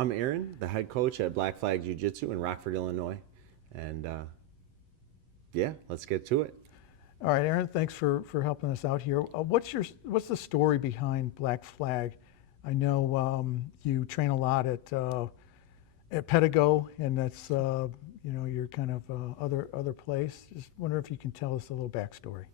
I'm Aaron, the head coach at Black Flag Jiu-Jitsu in Rockford, Illinois. And yeah, let's get to it. All right, Aaron, thanks for helping us out here. What's the story behind Black Flag? I know you train a lot at Pedigo, and that's your kind of other place. Just wonder if you can tell us a little backstory.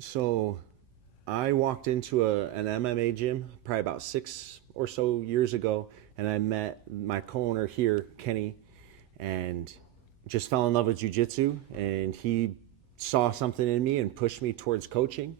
So I walked into an MMA gym probably about 6 or so years ago, and I met my co-owner here, Kenny, and just fell in love with jiu-jitsu, and he saw something in me and pushed me towards coaching,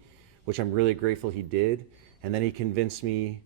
which I'm really grateful he did. And then he convinced me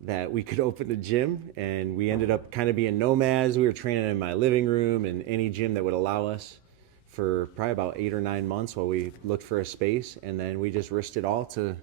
that we could open a gym, and we ended up kind of being nomads. We were training in my living room and any gym that would allow us for probably about 8 or 9 months while we looked for a space, and then we just risked it all to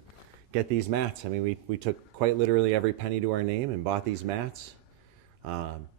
get these mats. I mean, we took quite literally every penny to our name and bought these mats.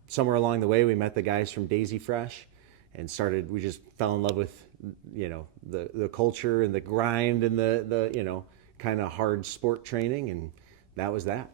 Somewhere along the way, we met the guys from Daisy Fresh and we just fell in love with, the culture and the grind and the kind of hard sport training, and that was that.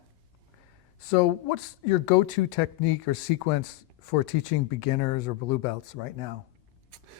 So what's your go-to technique or sequence for teaching beginners or blue belts right now?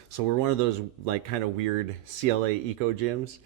So we're one of those kind of weird CLA eco gyms.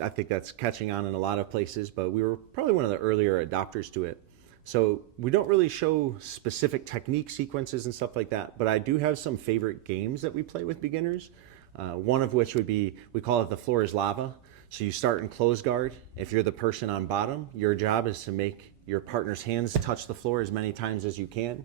I think that's catching on in a lot of places, but we were probably one of the earlier adopters to it. So we don't really show specific technique sequences and stuff like that, but I do have some favorite games that we play with beginners. One of which would be, we call it the floor is lava. So you start in closed guard. If you're the person on bottom, your job is to make your partner's hands touch the floor as many times as you can.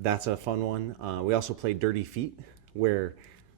That's a fun one. We also play dirty feet, where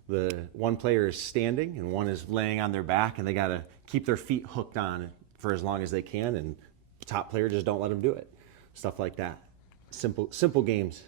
the one player is standing and one is laying on their back, and they got to keep their feet hooked on for as long as they can, and the top player just don't let them do it. Stuff like that. Simple games.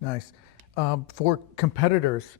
Nice. For competitors,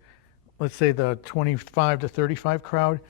let's say the 25 to 35 crowd,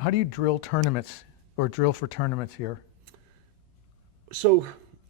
how do you drill tournaments or drill for tournaments here? So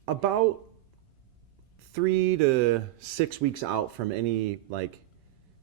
about 3 to 6 weeks out from any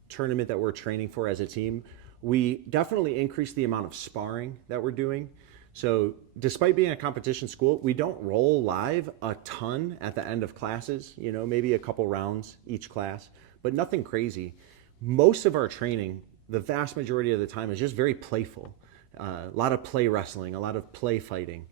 tournament that we're training for as a team, we definitely increase the amount of sparring that we're doing. So despite being a competition school, we don't roll live a ton at the end of classes, maybe a couple rounds each class, but nothing crazy. Most of our training, the vast majority of the time, is just very playful. A lot of play wrestling, a lot of play fighting,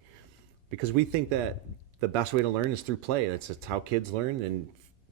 because we think that the best way to learn is through play. That's how kids learn, and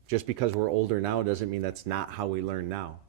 just because we're older now doesn't mean that's not how we learn now.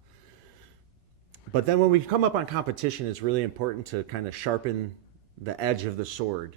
But then when we come up on competition, it's really important to kind of sharpen the edge of the sword.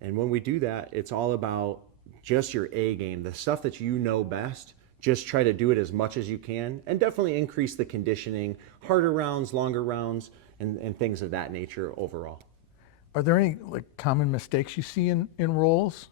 And when we do that, it's all about just your A game, the stuff that you know best. Just try to do it as much as you can, and definitely increase the conditioning, harder rounds, longer rounds, and things of that nature overall. Are there any common mistakes you see in rolls?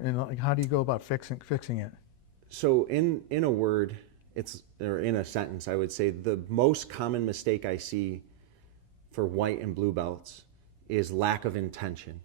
And how do you go about fixing it? So in a word, or in a sentence, I would say the most common mistake I see for white and blue belts is lack of intention.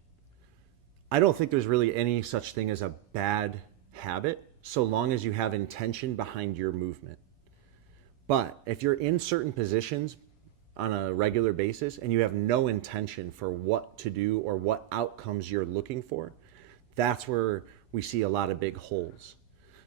I don't think there's really any such thing as a bad habit, so long as you have intention behind your movement. But if you're in certain positions on a regular basis and you have no intention for what to do or what outcomes you're looking for, that's where we see a lot of big holes.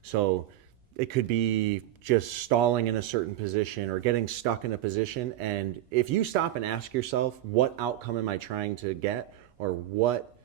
So it could be just stalling in a certain position or getting stuck in a position. And if you stop and ask yourself, what outcome am I trying to get, or what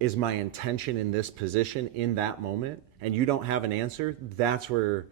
is my intention in this position in that moment, and you don't have an answer, that's where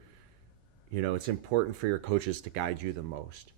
it's important for your coaches to guide you the most.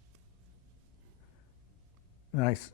Nice.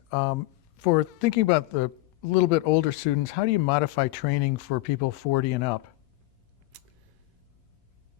For thinking about the little bit older students, how do you modify training for people 40 and up?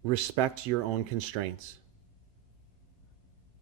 Respect your own constraints.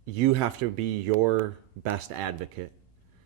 You have to be your best advocate,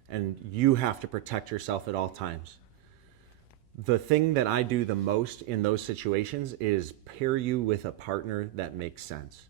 and you have to protect yourself at all times. The thing that I do the most in those situations is pair you with a partner that makes sense.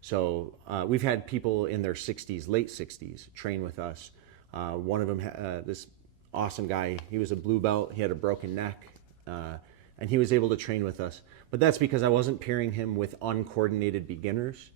So we've had people in their 60s, late 60s, train with us. One of them, this awesome guy, he was a blue belt, he had a broken neck, and he was able to train with us. But that's because I wasn't pairing him with uncoordinated beginners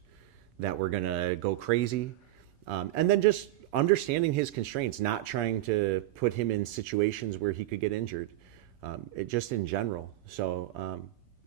that were gonna go crazy. And then just understanding his constraints, not trying to put him in situations where he could get injured. Just in general. So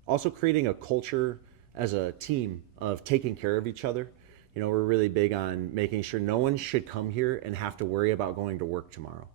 Also creating a culture as a team of taking care of each other. You know, we're really big on making sure no one should come here and have to worry about going to work tomorrow.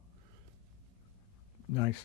Nice.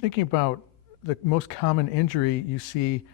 Thinking about the most common injury you see,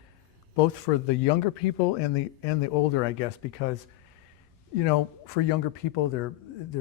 both for the younger people and the older, I guess, because you know, for younger people, they're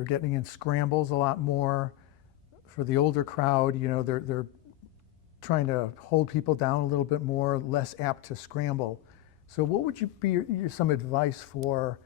getting in scrambles a lot more. For the older crowd, you know, they're trying to hold people down a little bit more, less apt to scramble. So, what would you be some advice for,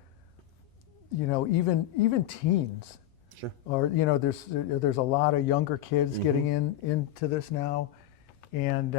you know, even teens? Sure. Or you know, there's a lot of younger kids getting into this now, and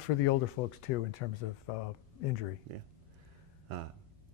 for the older folks too in terms of injury. Yeah.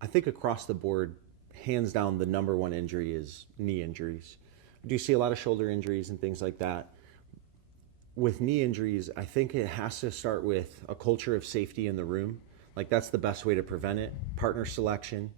I think across the board, hands down, the number one injury is knee injuries. I do see a lot of shoulder injuries and things like that. With knee injuries, I think it has to start with a culture of safety in the room. Like that's the best way to prevent it. Partner selection,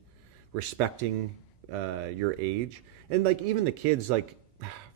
respecting your age, and like even the kids, like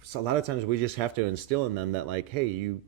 so a lot of times we just have to instill in them that like, hey, you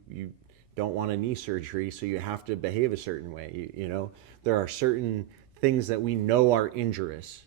don't want a knee surgery, so you have to behave a certain way. You know, there are certain things that we know are injurious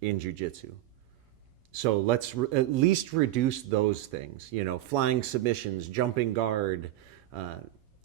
in jiu-jitsu. So let's at least reduce those things, you know, flying submissions, jumping guard,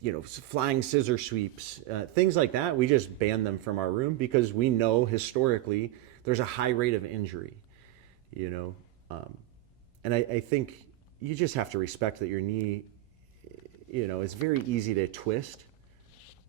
you know, flying scissor sweeps, things like that. We just ban them from our room because we know historically there's a high rate of injury, you know. And I think you just have to respect that your knee, you know, it's very easy to twist.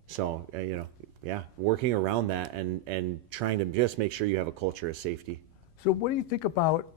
So, you know, yeah, working around that and trying to just make sure you have a culture of safety. So, what do you think about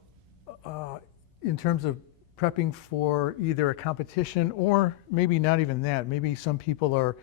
in terms of prepping for either a competition or maybe not even that? Maybe some people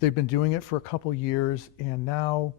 they've been doing it for a couple years and now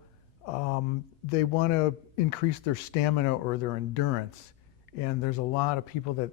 they want to increase their stamina or their endurance. And there's a lot of people that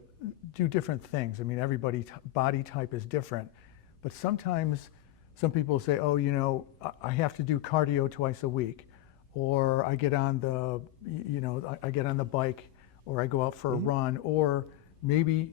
do different things. I mean, everybody's body type is different, but sometimes some people say, oh, you know, I have to do cardio twice a week, or I get on the, you know, I get on the bike, or I go out for a run, or maybe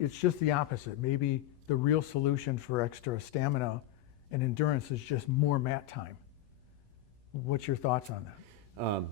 it's just the opposite. Maybe the real solution for extra stamina and endurance is just more mat time. What's your thoughts on that?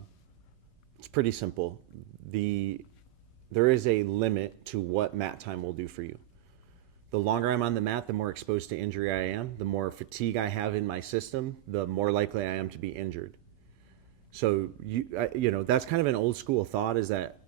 It's pretty simple. There is a limit to what mat time will do for you. The longer I'm on the mat, the more exposed to injury I am. The more fatigue I have in my system, the more likely I am to be injured. So you know, that's kind of an old school thought, is that,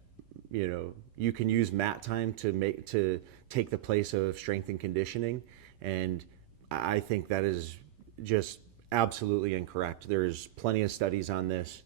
you know, you can use mat time to take the place of strength and conditioning, and I think that is just absolutely incorrect. There's plenty of studies on this.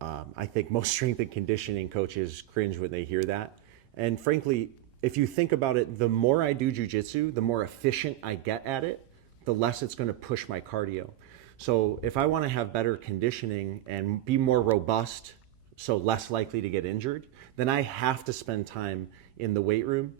I think most strength and conditioning coaches cringe when they hear that. And frankly, if you think about it, the more I do jiu-jitsu, the more efficient I get at it, the less it's going to push my cardio. So if I want to have better conditioning and be more robust, so less likely to get injured, then I have to spend time in the weight room.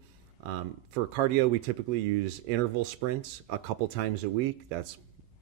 For cardio, we typically use interval sprints a couple times a week. That's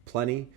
plenty.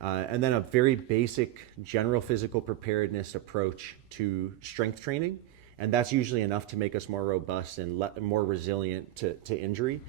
And then a very basic general physical preparedness approach to strength training. And that's usually enough to make us more robust and more resilient to injury.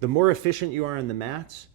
The more efficient you are on the mats,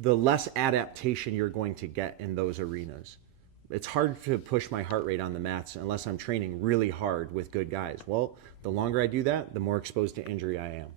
the less adaptation you're going to get in those arenas. It's hard to push my heart rate on the mats unless I'm training really hard with good guys. Well, the longer I do that, the more exposed to injury I am.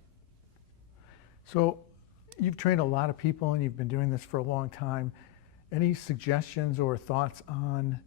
So you've trained a lot of people and you've been doing this for a long time. Any suggestions or thoughts on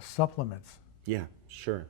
supplements? Yeah, sure.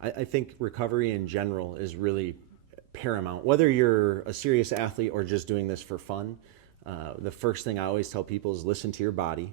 I think recovery in general is really paramount. Whether you're a serious athlete or just doing this for fun, the first thing I always tell people is listen to your body.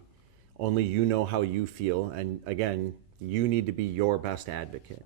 Only you know how you feel. And again, you need to be your best advocate.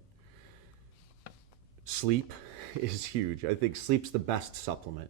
Sleep is huge. I think sleep's the best supplement.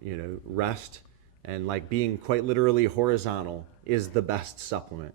You know, rest and like being quite literally horizontal is the best supplement.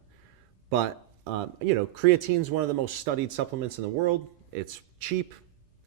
But, you know, creatine's one of the most studied supplements in the world. It's cheap.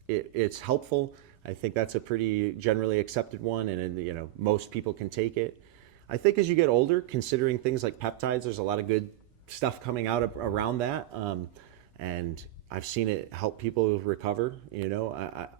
It's helpful. I think that's a pretty generally accepted one, and you know, most people can take it. I think as you get older, considering things like peptides, there's a lot of good stuff coming out around that. And I've seen it help people recover.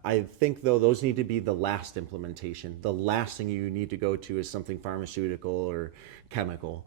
I think though those need to be the last implementation. The last thing you need to go to is something pharmaceutical or chemical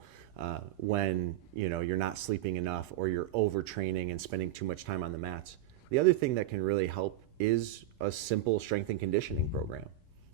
when you're not sleeping enough or you're overtraining and spending too much time on the mats. The other thing that can really help is a simple strength and conditioning program.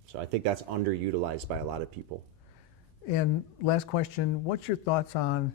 So I think that's underutilized by a lot of people. And last question, what's your thoughts on,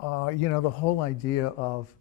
the whole idea of,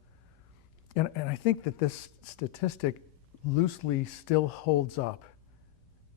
and I think that this statistic loosely still holds up,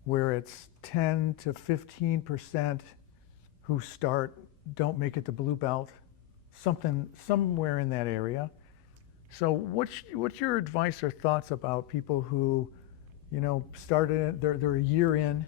where it's 10 to 15% who don't make it to blue belt, somewhere in that area. So what's your advice or thoughts about people who, started, they're a year in,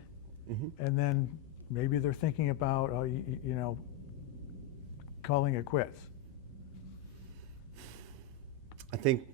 and then maybe they're thinking about, calling it quits? I think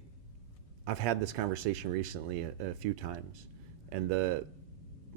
I've had this conversation recently a few times, and the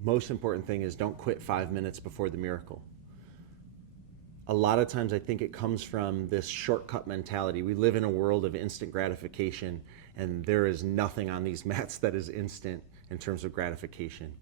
most important thing is don't quit 5 minutes before the miracle. A lot of times I think it comes from this shortcut mentality. We live in a world of instant gratification, and there is nothing on these mats that is instant in terms of gratification.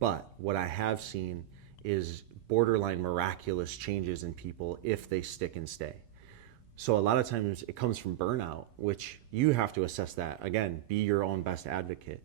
But what I have seen is borderline miraculous changes in people if they stick and stay. So a lot of times it comes from burnout, which you have to assess that. Again, be your own best advocate.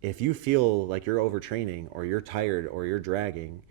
If you feel like you're overtraining or you're tired or you're dragging,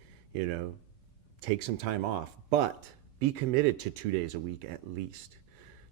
take some time off, but be committed to 2 days a week at least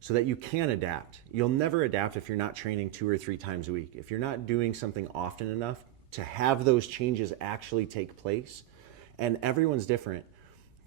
so that you can adapt. You'll never adapt if you're not training 2 or 3 times a week. If you're not doing something often enough to have those changes actually take place, and everyone's different.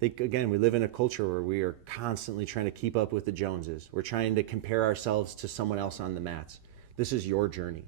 Again, we live in a culture where we are constantly trying to keep up with the Joneses. We're trying to compare ourselves to someone else on the mats. This is your journey.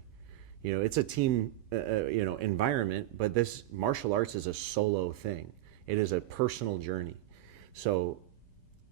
It's a team, environment, but this martial arts is a solo thing. It is a personal journey. So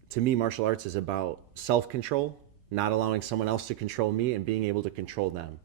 to me, martial arts is about self-control, not allowing someone else to control me and being able to control them.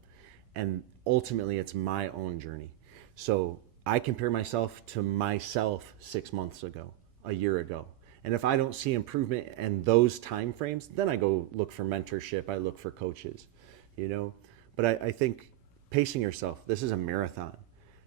And ultimately, it's my own journey. So I compare myself to myself 6 months ago, a year ago. And if I don't see improvement in those time frames, then I go look for mentorship. I look for coaches, But I think pacing yourself, this is a marathon.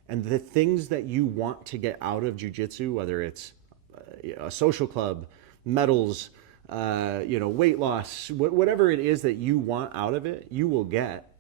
And the things that you want to get out of jiu-jitsu, whether it's a social club, medals, weight loss, whatever it is that you want out of it, you will get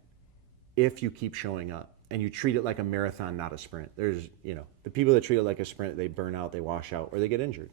if you keep showing up and you treat it like a marathon, not a sprint. There's, the people that treat it like a sprint, they burn out, they wash out, or they get injured.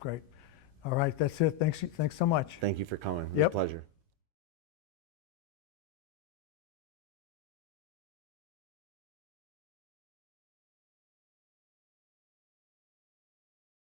Great. All right, that's it. Thanks so much. Thank you for coming. It was Yep. a pleasure.